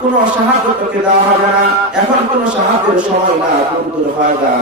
কোন সাহায্য তোকে দেওয়া হবে না, এখন কোন সাহায্যের সময় না, দূর দূর হয়ে যা।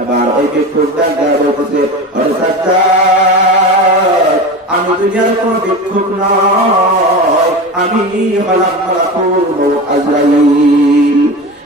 এবার ওই ভিক্ষুক ডাক দেয়া বলতেছে, ওরে সাজ্জাদ, আমি দুনিয়ার কোন ভিক্ষুক নয়, আমি হলাম মালাকুল মউত আজরাইল।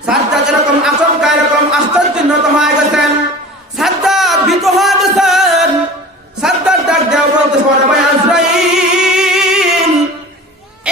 সাজ্জাদ এরকম আচমকা এরকম আশ্চর্যান্বিত হয়ে গেছেন। সাজ্জাদ ভীত হয়ে গেছেন। সাজ্জাদ ডাক দেওয়া বলতেছে, ওরে ভাই আজরাইল,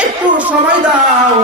একটু সময় দাও,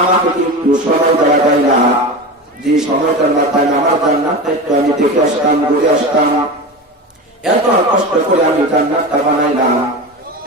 আমাকে একটু সময় দেওয়া যায় না? যে সময়টার মাথায় আমার জান্নাতটা একটু আমি দেখে আসতাম, ঘুরে আসতাম। এত কষ্ট করে আমি জান্নাতটা বানাইলাম,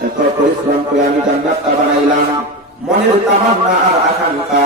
এত পরিশ্রম করে আমি জান্নাতটা বানাইলাম, মনের তামান্না আর আকাঙ্ক্ষা,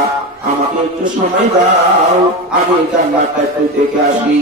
আমাকে একটু সময় দাও, আমি জান্নাতটা একটু দেখে আসি।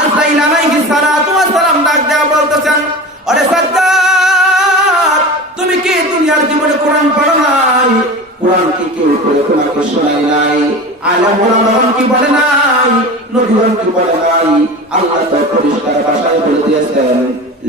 আজরাইল আলাইহিস সালাতু ওয়াস সালাম ডাক দেয়া বলতেছেন, ওরে সাজ্জাদ, তুমি কি দুনিয়ার জীবনে কোরআন পড়ো নাই? কোরআন কি কেউ করে তোমাকে শোনাই নাই? আলেম ওলামাগণ কি বলে নাই? নবীগণ কি বলে নাই? আল্লাহ তো পরিষ্কার ভাষায় বলে দিয়েছেন,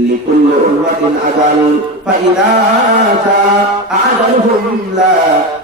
লিকুল্লি উম্মাতিন আজাল ফাইদা জাআ আজালুহুম লা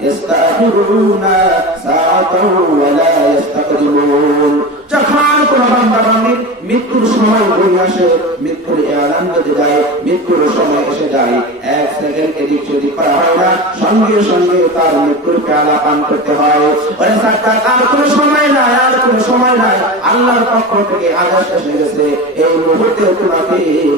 ইস্তাখিরুনা সাআতাও ওয়া লা ইস্তাকদিমুন। যখন কোন বান্দা বান্দির মৃত্যুর সময় ঘনিয়ে আসে, মৃত্যুর এলান হতে যায়, মৃত্যুর সময় এসে যায়, এক সেকেন্ড এদিক সেদিক করা হয় না, সঙ্গে সঙ্গে তার মৃত্যুর পেয়ালা পান করতে হয়। ওরে সাজ্জাদ, আর কোনো সময় নাই, আর কোনো সময় নাই, আল্লাহর পক্ষ থেকে আদেশ এসে গেছে, এই মুহূর্তে তোমাকে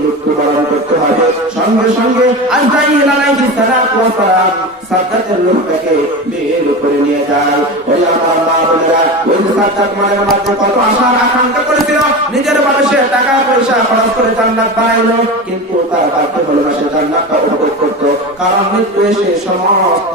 মৃত্যুবরণ করতে হবে। সঙ্গে সঙ্গে আজরাইল আলাইহিস সালাতু ওয়াস সালাম সাজ্জাদের রূহটাকে বের করে নিয়ে যায়। ওই আমার মা বোনেরা, ওই সাজ্জাদ মনের মধ্যে কত আশার আকাঙ্ক্ষা করেছিল, নিজের বয়সে টাকা পয়সা খরচ করে জান্নাত বানাইলো, কিন্তু তার ভাগ্য হলো না সে জান্নাতটা উপভোগ করতো। কারণ মৃত্যু এসে সমস্ত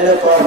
এরকম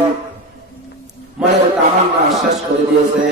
মনের তামান্না শেষ করে দিয়েছে।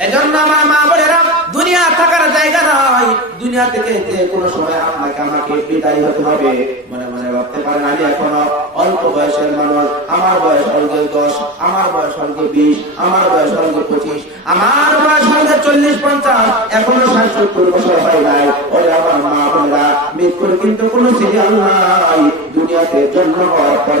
এজন্য আমার মা বোনেরা, দুনিয়া থাকার জায়গা নয়, দুনিয়া থেকে যে কোনো সময় আপনাকে আমাকে বিদায় হতে হবে। মনে মনে ভাবতে পারেন আমি এখনো অল্প বয়সের মানুষ, আমার বয়স হলকে 10, আমার বয়স হলকে 20, আমার বয়স হলকে 25, আমার বয়স হলকে 40-50, এখনো 60-70 বছর হয় নাই। ওরে আমার মা বোনেরা, মৃত্যুর কিন্তু কোনো সিরিয়াল নাই। দুনিয়াতে জন্ম হওয়ার পর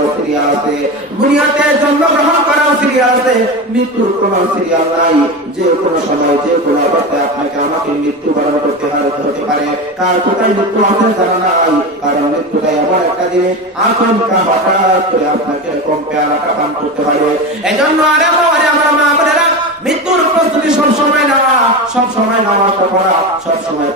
সিরিয়াল আছে, দুনিয়াতে জন্মগ্রহণ করার সিরিয়াল আছে, মৃত্যুর কোনো সিরিয়াল নাই। যে কোনো সময় যে কোনো অবস্থায় আপনাকে আমাকে মৃত্যুবরণ করতে হতে পারে। কার কোথায় মৃত্যু আছে জানা নাই, কারণ মৃত্যুটা এমন একটা জিনিস, আচমকা হঠাৎ করে আপনাকে এরকম পেয়ালাটা পান করতে হবে। এই জন্য আরে আমার মা বোনেরা, মৃত্যুর প্রস্তুতি সবসময় নেওয়া, সবসময় নামাজ পড়া, সবসময়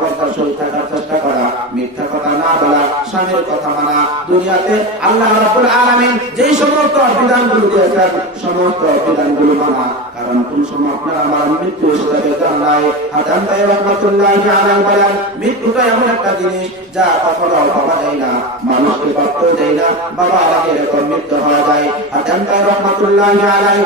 পর্দাশীল থাকার চেষ্টা করা, মিথ্যা কথা না বলা, স্বামীর কথা মানা। দুনিয়াতে আল্লাহ রাব্বুল আলামিন যেই সমস্ত বিধানগুলো দিয়েছেন, সমস্ত বিধানগুলো মানা। কারণ কোন সময় আপনার আমার মৃত্যু এসে যাবে জানা নাই। হাজান তাই রাহমাতুল্লাহি আলাইহি বলেন, মৃত্যুটা এমন একটা জিনিস যা কখনো ভাবা যায় না, মানুষকে ভাবতেও দেয় না, বাবা আগে এরকম মৃত্যু হয়ে যায়। হাজান তাই রাহমাতুল্লাহি আলাইহি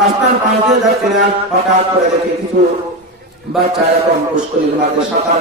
রাস্তার পাশ দিয়ে যাচ্ছিলেন, হঠাৎ করে দেখে কিছু বাচ্চা এরকম পুষ্করিণীর মধ্যে সাঁতার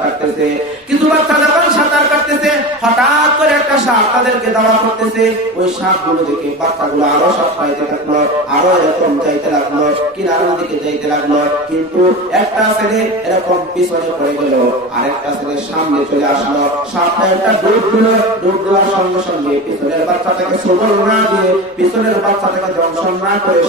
কাটতেছে। কিছু বাচ্চা যখন সাঁতার কাটতেছে, হঠাৎ করে একটা সাপ তাদেরকে দাওয়া করতেছে, ওই সাপগুলো দেখে বাচ্চাগুলো আরো সাপ পাইতে থাকলো, আরো এরকম যাইতে লাগলো, কিনারের দিকে যাইতে লাগলো। কিন্তু একটা ছেলে এরকম পিছনে পড়ে গেল, আরেকটা ছেলে সামনে চলে আসলো। সাপটা একটা ডুব দিল, ডুব দেওয়ার সঙ্গে সঙ্গে পিছনের বাচ্চাটাকে সবল না দিয়ে, পিছনের বাচ্চাটাকে দংশন না করে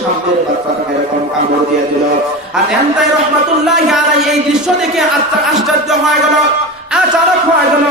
সামনের বাচ্চাটাকে এরকম কামড় দিয়ে দিল। আর এনতাই রহমাতুল্লাহি আলাইহি এই দৃশ্য দেখে আশ্চর্য হয়ে গেল, আচারক হয়ে গেল,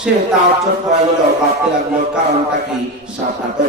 সে তাজ্জব হয়ে গেল, ভাবতে লাগলো কারণটা কি। সাপটা তো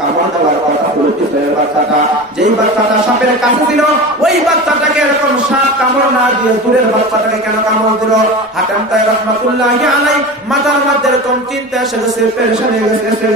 কামড় দেওয়ার কথা হলো পিছনের বাচ্চাটা, যেই বাচ্চাটা সাপের কাছে ছিল ওই বাচ্চাটাকে এরকম সাপ কামড় না দিয়ে দূরের বাচ্চাটাকে কেন কামড় দিল? হাতেম তাই রহমাতুল্লাহি আলাইহি মাথার মধ্যে এরকম চিন্তা এসে গেছে, পেরেশান হয়ে গেছে।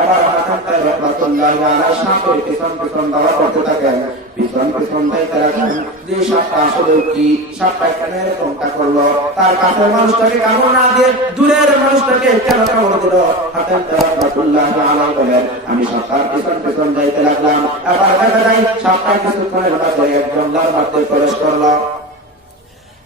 এবার হাতেম তাই রহমাতুল্লাহি আলাইহি সাপের পিছন পিছন দাওয়া করতে থাকেন, পিছন পিছন যাইতে লাগেন যে সাপটা আসলে কি, সাপটা কেন এরকমটা করলো, তার কাছের মানুষটাকে কামড় না দিয়ে দূরের মানুষটাকে কেন কামড় দিল? হাতেম তাই রহমাতুল্লাহি আলাইহি বলেন, আমি সাপটার পিছন পিছন যাইতে লাগলাম। এবার দেখা যায় সাপটা কিছুক্ষণের মধ্যে এক জঙ্গলের মধ্যে প্রবেশ করলো।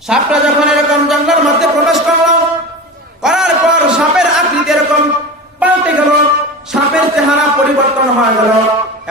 সাপটা যখন এরকম জঙ্গলের মধ্যে প্রবেশ করলো, করার পর সাপের আকৃতি এরকম পাল্টে গেল, সাপের চেহারা পরিবর্তন হয়ে গেল।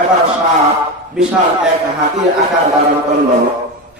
এবার সাপ বিশাল এক হাতির আকার ধারণ করলো।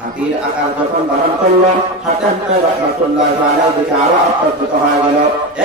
হাতির আকার যখন ধারণ করলো, হাতেম তাই রহমাতুল্লাহি আলাইহি দেখে আরো আশ্চর্য হয়ে গেল।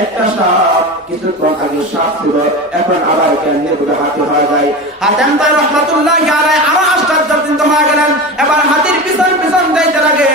একটা সাপ কিছুক্ষণ আগে সাপ ছিল, এখন আবার কেমনে করে হাতি হয়ে যায়? হাতেম তাই রহমাতুল্লাহি আলাইহি আরো আশ্চর্য হয়ে গেলেন। এবার হাতির পিছন পিছন যাইতে লাগে,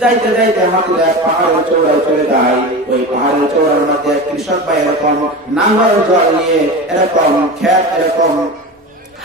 যাইতে যাইতে হাতির এক পাহাড়ের চূড়ায় চলে যায়। ওই পাহাড়ের চূড়ার মধ্যে কৃষক ভাই এরকম নাঙ্গল জল নিয়ে এরকম ক্ষেত এরকম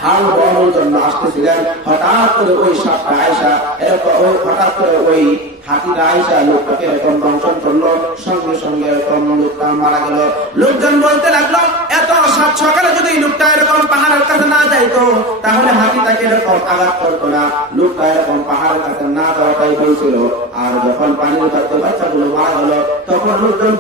হাল বহনের জন্য আসতেছিলেন। হঠাৎ করে ওই সাপটা আয়সা এরকম হঠাৎ করে ওই হাতিরা আয়সা লোকটাকে এরকম দংশন করলো, সঙ্গে সঙ্গে এরকম লোকটা মারা গেল। লোকজন বলতে লাগলো, এত সাত সকালে যদি লোকটা এরকম পাহাড়ের কাছে না যাইতো তাহলে হাতিটাকে এরকম আঘাত করতো না। লোকটা এরকম পাহাড়ের কাছে না যাওয়াটাই বলছিল। আর যখন পানির মধ্যে বাচ্চাগুলো মারা গেল, তখন লোকজন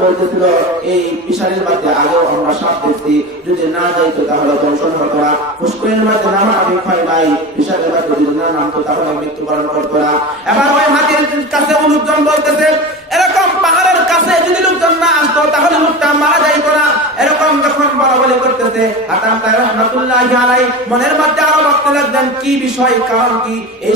বলতেছিল, এই পিসারের মধ্যে আগেও আমরা সাপ দেখছি, যদি না যাইতো তাহলে দংশন হতো না। পুষ্করের মধ্যে নামা আমি খাই নাই, পিসারের মধ্যে যদি না নামতো তাহলে মৃত্যুবরণ করতো না। এবার ওই হাতির কাছে লোকজন বলতেছে, এরকম পাহাড়ের কাছে যদি লোকজন না আসতো তাহলে লোকটা মারা যাইতো না। এরকম যখন বলা বলি করতেছে, হাতেম তাই রহমাতুল্লাহি আলাইহি মনের মধ্যে আরো ভাবতে লাগলেন কি বিষয়, কারণ কি এই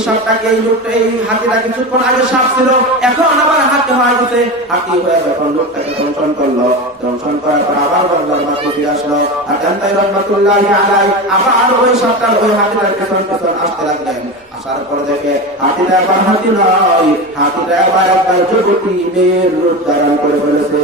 সাপটাকে এই লোকটা এই হাতিটা কিছুক্ষণ আগে সাপ ছিল, এখন আবার হাতি হয়ে গেছে। হাতি হয়ে যখন লোকটাকে দংশন করলো, দংশন করার পর আবার বাংলার মাঠে ফিরে আসলো। হাতেম তাই রহমাতুল্লাহি আলাইহি আবার ওই সাপটার ওই হাতিটার পেছন পেছন আসতে লাগলেন। আসার পর দেখে হাতিটা আবার হাতি নয়, হাতিটা আবার একবার যুবতী মেয়ের রূপ ধারণ করে ফেলেছে।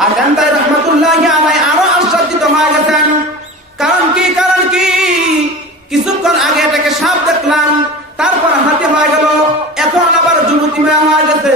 হাতেম তাই রহমাতুল্লাহি আলাইহি আরো আশ্চর্যিত হয়ে গেছেন। কারণ কি, কারণ কি, কিছুক্ষণ আগে এটাকে সাপ দেখলাম, তারপর হাতি হয়ে গেল, এখন আবার যুবতী মেয়ে হয়ে গেছে।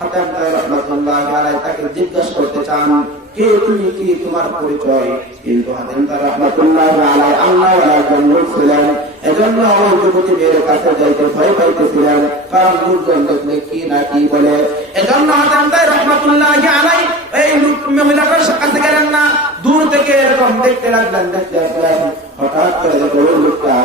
হাতেম তাই রহমাতুল্লাহি আলাইহি তাকে জিজ্ঞাসা করতে চান, কে তুমি, কি তোমার পরিচয়? কিন্তু হাতেম তাই রহমাতুল্লাহি আলাইহি আল্লাহওয়ালা একজন লোক ছিলেন, এজন্য ওই যুবতী মেয়ের কাছে যাইতে ভয় পাইতেছিলেন, কারণ লোকজন দেখলে কি না কি বলে। এজন্য হাতেম তাই রহমাতুল্লাহি আলাইহি এই মহিলাটার কাছে গেলেন না, দূর থেকে এরকম দেখতে লাগলেন। দেখতে লাগলেন হঠাৎ করে দেখো ওই লোকটা,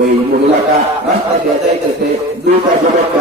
ওই মহিলাটা রাস্তা দিয়ে যাইতেছে, দুইটা যুবককে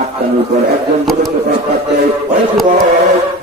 আটকানোর পর একজন যুবককে প্রস্তাব দেয়, ওই যুবক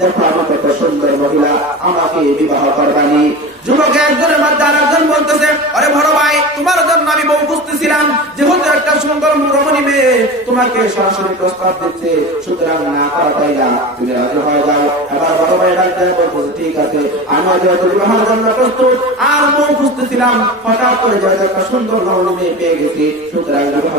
দেখো আমি কত সুন্দর মহিলা, আমাকে বিবাহ করবানি। যুবক একজনের মধ্যে আর একজন বলতেছে, আরে বড় ভাই, তোমার জন্য আমি বউ খুঁজতেছিলাম, যেহেতু একটা সুন্দর রমণী মেয়ে তোমাকে সরাসরি প্রস্তাব দিচ্ছে, সুতরাং না করাটাই না, তুমি রাজি হয়ে যাও। এবার বড় ভাই ডাক্তার বলতেছে, ঠিক আছে, আমি যেহেতু বিবাহের জন্য প্রস্তুত আর বউ খুঁজতেছিলাম, হঠাৎ করে যেহেতু একটা সুন্দর রমণী মেয়ে পেয়ে গেছি, সুতরাং বিবাহ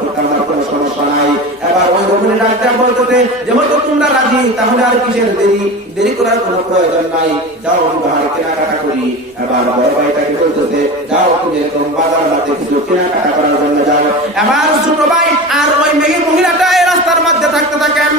করতে আমার কোনো সমস্যা নাই। এবার ওই রমণী ডাক্তার বলতেছে, যেহেতু তোমরা রাজি তাহলে আর কিসের দেরি, দেরি করার কোনো প্রয়োজন নাই, যাও বিবাহের কেনাকাটা করি। এবার বড় ভাইটাকে বলতেছে, যাও তুমি এরকম বাজার বাড়িতে কিছু কেনাকাটা করার জন্য যাও। এবার ছোট ভাই আর ওই মেয়ে মহিলাটা এই রাস্তার মধ্যে থাকতে থাকেন,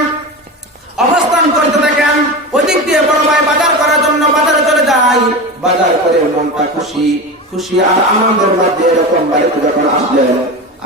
অবস্থান করতে থাকেন। ওদিক দিয়ে বড় ভাই বাজার করার জন্য বাজারে চলে যায়। বাজার করে মনটা খুশি খুশি আর আনন্দের মধ্যে এরকম বাড়িতে যখন আসলেন,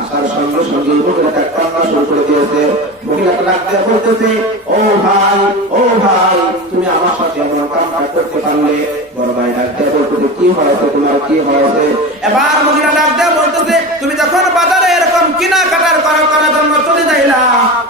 আসার সঙ্গে সঙ্গে মহিলাটা কান্না শুরু করে দিয়েছে। মহিলাটা ডাকতে বলতেছে, ও ভাই, ও ভাই, তুমি আমার সাথে এমন কামটা করতে পারলে? বড় ভাই ডাকতে বলতেছে, কি হয়েছে তোমার, কি হয়েছে? এবার মহিলা ডাকতে বলতেছে, তুমি যখন বাজারে এরকম কেনাকাটার করার জন্য চলে যাইলা,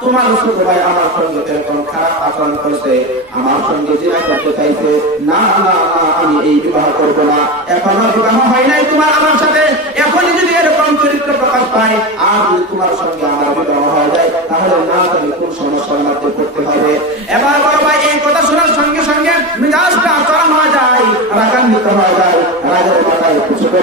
তোমার ছোট ভাই আমার সঙ্গে এরকম খারাপ আচরণ করছে, আমার সঙ্গে জিনা করতে চাইছে, না না না আমি এই বিবাহ করব না, এখনো বিবাহ হয় নাই তোমার আমার সাথে, এখনই যদি এরকম চরিত্র প্রকাশ পায় আর যদি তোমার সঙ্গে আমার বিবাহ হয়ে যায় তাহলে না জানি কোন সমস্যার মধ্যে পড়তে হবে। এবার বড় ভাই এই কথা শোনার সঙ্গে সঙ্গে মেজাজটা চরম হয়ে যায়, রাগান্বিত হয়ে যায়, রাগের মাথায় ছোট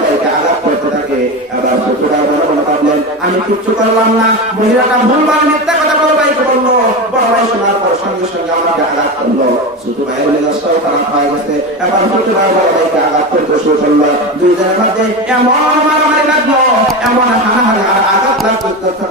ভাইকে আঘাত করতে থাকে। এবার ছোট ভাই বড় বড় ভাবলেন আমি কিচ্ছু করলাম না, মহিলাটা ভুলভাল মিথ্যা কথা বড় ভাইকে বললো, বড় ভাই শোনার পর সঙ্গে সঙ্গে আমাকে আঘাত করলো, ছোট ভাইয়ের মেজাজটাও খারাপ হয়ে গেছে। এবার ছোট ভাই বড় ভাইকে আঘাত করতে শুরু করলো, দুইজনের মধ্যে এমন মারামারি লাগলো, এমন হানাহানি আর আঘাত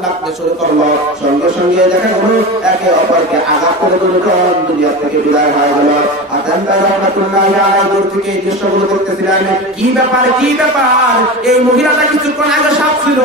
লাগতে শুরু করলো, সঙ্গে সঙ্গে দেখা গেল একে অপরকে আঘাত করে দুজন দুনিয়া থেকে বিদায় হয়ে গেল। আতেন ভাই রহমাতুল্লাহি আলাইহি দূর থেকে এই দৃশ্যগুলো দেখতেছিলেন, কি ব্যাপার কি ব্যাপার, এই মহিলাটা কিছুক্ষণ আগে সাপ ছিল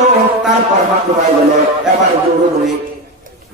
তারপর মাত্র হয়ে গেল, এবার জরুরি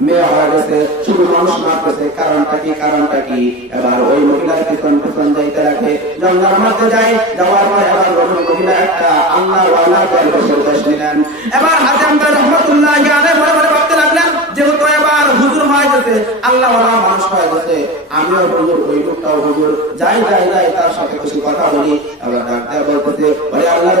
মেয়ে হয়ে গেছে, শুধু মানুষ মারতেছে, কারণটা কি কারণটা কি। এবার ওই মহিলার পিছন পিছন যাইতে রাখে, জঙ্গলের মধ্যে যাই, যাওয়ার পর এবার ওই মহিলা একটা আল্লাহ ওয়ালা পরিবেশের দেশ নিলেন। এবার আতেন ভাই রহমাতুল্লাহি আলাইহি বড় বড় ভাবতে লাগলেন যেহেতু এবার হুজুর হয়ে গেছে, আল্লাহ ওয়ালা মানুষ হয়ে গেছে, আমিও হুজুর ওই লোকটাও হুজুর, যাই যাই যাই তার সাথে কিছু কথা বলি। এবার ডাক্তার বলতেছে বলে আল্লাহর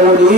ওলি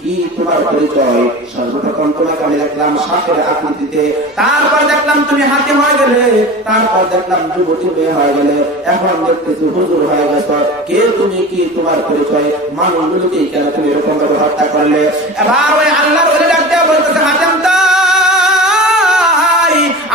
কি তোমার পরিচয়, সর্বপ্রথম তোমাকে আমি দেখলাম সাপের আকৃতিতে, তারপর দেখলাম তুমি হাতি হয়ে গেলে, তারপর দেখলাম যুবতী মেয়ে হয়ে গেলে, এখন দেখতেছি হুজুর হয়ে গেছ, কে তুমি কি তোমার পরিচয়, মানুষগুলোকে কেন তুমি এরকম ভাবে হত্যা করলে। এবার ওই আল্লাহর ওলি ডাক্তার বলতেছে হাতেম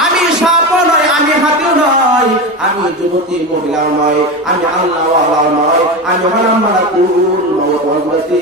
আমি সাপও নয়, আমি হাতিও নয়, আমি যুবতী মহিলাও নয়, আমি আল্লাহ ওয়ালাও নয়, আমি হলাম মালাকুল মউত হযরতি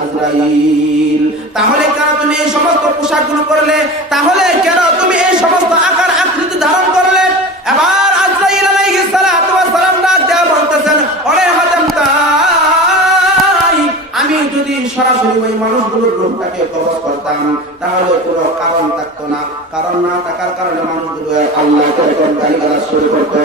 আজরাইল। তাহলে কেন তুমি এই সমস্ত পোশাকগুলো করলে, তাহলে কেন তুমি এই সমস্ত আকার আকৃতি ধারণ করলে। এবার আজরাইল আলাইহিস সালাতু ওয়াস সালাম ডাক দেয়া বলতেছেন ওরে হাতেম তাই আমি যদি সরাসরি ওই মানুষগুলোর রূপটাকে কবজ করতাম তাহলে কোনো কারণ থাকতো না, কারণ না থাকার কারণে মানুষগুলো আল্লাহকে এরকম গালিগালাজ শুরু করতো,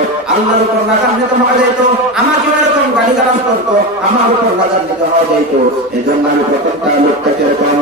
আল্লাহর উপর রাগান্বিত হওয়া যেত, আমাকে এরকম গালিগালাজ করতো, আমার উপর রাগান্বিত হওয়া যেত। এই জন্য আমি প্রথমটা লোকটাকে এরকম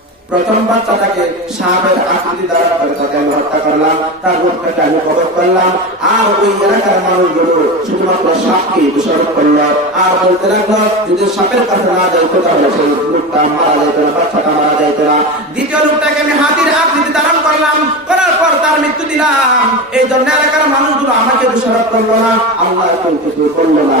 প্রথম বাচ্চাটাকে সাপের আকৃতি দ্বারা করে তাকে আমি হত্যা করলাম, তার রূপটাকে আমি কবজ করলাম, আর ওই এলাকার মানুষগুলো শুধুমাত্র সাপকে দোষারোপ করলো, আর বলতে লাগলো যদি সাপের কাছে না যাইতো তাহলে সেই লোকটা মারা যাইতো না, বাচ্চাটা মারা যাইতো না। দ্বিতীয় লোকটাকে আমি হাতির আকৃতি ধারণ করলাম, করার পর তার মৃত্যু দিলাম, এই জন্য এলাকার মানুষগুলো আমাকে দোষারোপ করলো না, আল্লাহ কিছু করলো না।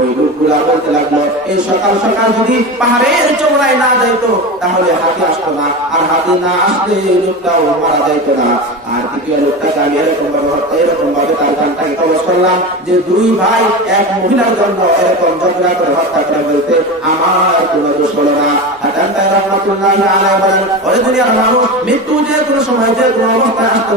ওই লোকগুলা বলতে লাগলো এই সকাল সকাল যদি পাহাড়ের চৌড়ায় না যাইতো তাহলে হাতি আসতো না, আর হাতি না আসলে লোকটাও মারা যাইতো না। আর দ্বিতীয় লোকটাকে আমি এরকম ভাবে তার জানটাকে কবজ করলাম যে দুই ভাই এক মহিলার জন্য এরকম ঝগড়া করে হত্যা করে বলতে আমার কোনো দোষ হলো না। আতেন ভাই রহমাতুল্লাহি আলাইহি বলেন ওই দুনিয়ার মানুষ মৃত্যু যে কোনো সময় যে কোনো অবস্থায় আসতে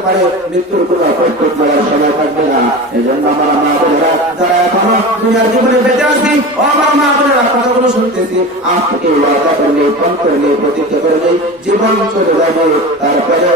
পারে, মৃত্যুর কোনো প্রস্তুত করার সময় থাকবে না। এই জন্য আমার মা বোনেরা যারা এখনো দুনিয়ার জীবনে বেঁচে আছি, ও আমার মা বোনেরা কথাগুলো শুনতেছি, আজ থেকে ওয়াদা করলে ফোন করলে প্রতিজ্ঞা করলে জীবন চলে যাবে, তারপরে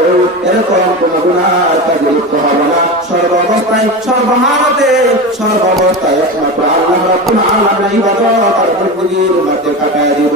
এরকম কোন গুনাহ কাজে লিপ্ত হবে না, সর্বাবস্থায় সর্বহালতে সর্বাবস্থায় একমাত্র আল্লাহ রাব্বুল আলামিনের ইবাদত আর বندگির মধ্যে কাটায় দিব।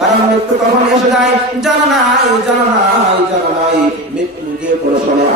কারণ মৃত্যু কখন এসে যায় জানা নাই, জানা নাই, জানা নাই, মৃত্যু যে কোনো সময়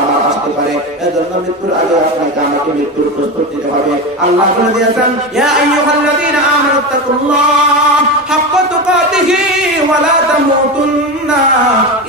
আমার আসতে পারে, এজন্য মৃত্যুর আগে আপনাকে আমাকে মৃত্যুর প্রস্তুতি নিতে হবে। আল্লাহ বলে দিয়েছেন ইয়া আইয়ুহাল্লাযীনা আমানু তাকুল্লাহ হাক্কা তুকাতিহি ওয়া লা তামুতুন্না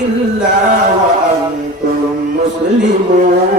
ইল্লা ওয়া আনতুম মুসলিমুন।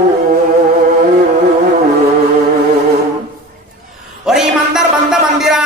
ওরে ইমানদার বান্দা বান্দিরা,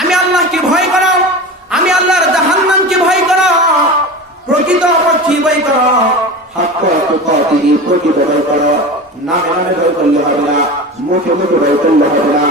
আমি আল্লাহকে ভয় করো, আমি আল্লাহর জাহান্নামকে ভয় করো, প্রকৃত পক্ষে ভয় করো, হাক্কা তুকাতিহি প্রকৃত ভয় করো, নামে নামে ভয় করলে হবে না, মুখে মুখে ভয় করলে হবে না,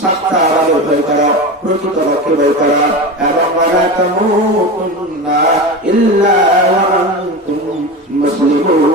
সাক্ষাৎ ভয় করো, প্রকৃত পক্ষে ভয় করো, এবং ওয়ালা তামুতুন্না ইল্লা ওয়া আনতুম মুসলিমুন,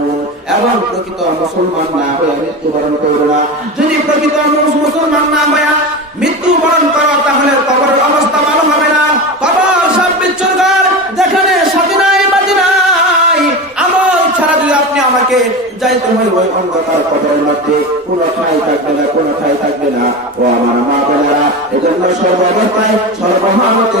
এবং প্রকৃত মুসলমান না হয়ে মৃত্যুবরণ করো না। যদি প্রকৃত মুসলমান না হয়ে মৃত্যুবরণ করো তাহলে কবরের অবস্থা ভালো হবে না, কবর সব বিচ্ছুর ঘর, যেখানে সাথী নাই বাতি নাই, আমল ছাড়া যদি আপনি আমাকে যাইতে হয় ওই অন্ধকার কবরের মধ্যে কোনো ঠাই থাকবে না, কোনো ঠাই থাকবে না। ও আমার মা বোনেরা এজন্য সর্ব অবস্থায় সর্বহালতে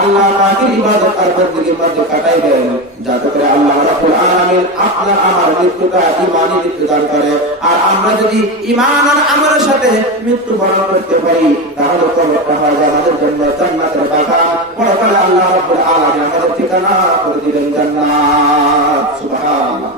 আল্লাহ পাকের ইবাদত আর বندگির মধ্যে কাটাইবেন, যাতে করে আল্লাহ রাব্বুল আলামিন আপনার আমার মৃত্যুটা ঈমানি মৃত্যু দান করে। আর আমরা যদি ঈমান আর আমলের সাথে মৃত্যুবরণ করতে পারি, তাহলে কবরটা হয় আমাদের জন্য জান্নাতের বাগান, পরকালে আল্লাহ রাব্বুল আলামিন আমাদের ঠিকানা করে দিবেন জান্নাত। সুবহানাল্লাহ।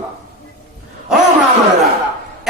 ও মা বোনেরা,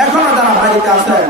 এখনো যারা বাড়িতে আছেন,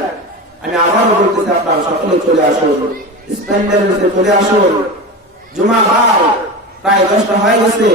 আমি আবারও বলতেছি, আপনারা সকলে চলে আসুন, স্প্যান্ডেলসে চলে আসুন। জুমা বার প্রায় 10টা হয়ে গেছে,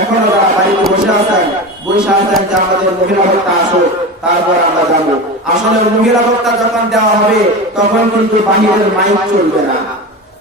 এখনো যারা বাড়িতে বসে আছেন যে আমাদের মহিলা ভত্তা আসুক, তারপর আমরা যাবো। আসলে মহিলা ভত্তা যখন দেওয়া হবে তখন কিন্তু বাহিরের মাইক চলবে না,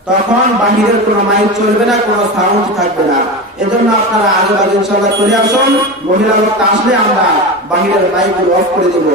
তখন বাহিরের কোনো মাইক চলবে না, কোনো সাউন্ড থাকবে না। এজন্য আপনারা আগে আগে ইনশাআল্লাহ চলে আসুন। মহিলা ভত্তা আসলে আমরা বাহিরের মাইকগুলো অফ করে দেব।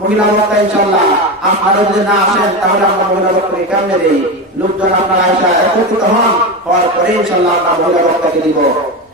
মহিলা ভত্তা ইনশাআল্লাহ আপনারা যদি না আসেন তাহলে আমরা মহিলা ভত্তাকে কেমনে দেই? লোকজন আপনারা এসে একত্রিত হওয়ার পরে ইনশাআল্লাহ আমরা মহিলা ভত্তাকে দিব।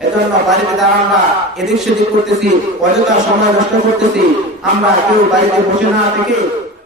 এজন্য বাড়িতে যারা আমরা এদিক সেদিক করতেছি, অযথা সময় নষ্ট করতেছি, আমরা কেউ বাড়িতে বসে না থেকে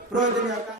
প্রয়োজনীয়